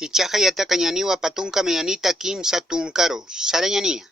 Hichaqa yataqa ñaniwa patunka mayanita kimsa tunkaro. Sarañania.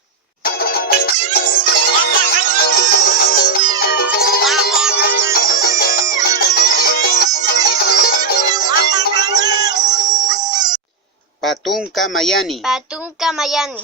Patunka mayani. Patunka mayani.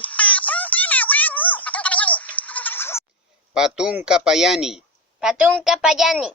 Patunka payani. Patunka payani.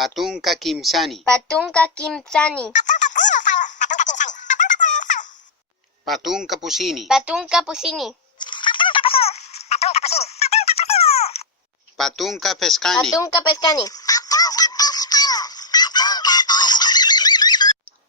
Patunka kimsani. Patunka kimsani. Patunka pusini. Patunka pusini. Patunka peskani. Patunka peskani.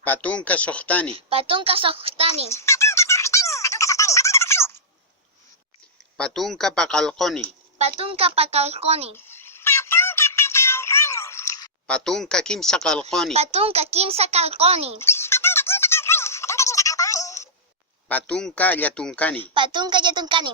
Patunka sohtani. Patunka sohtani. Patunka pakalqoni. Patunka pakalqoni. Patunka kimsa kalqoni. Patunka kimsa kalqoni. Patunka llatunkani. Patunka yatunkani.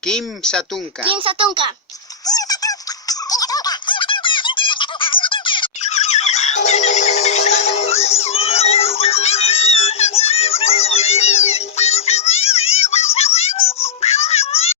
Kimsa tunka. Kimsa tunka.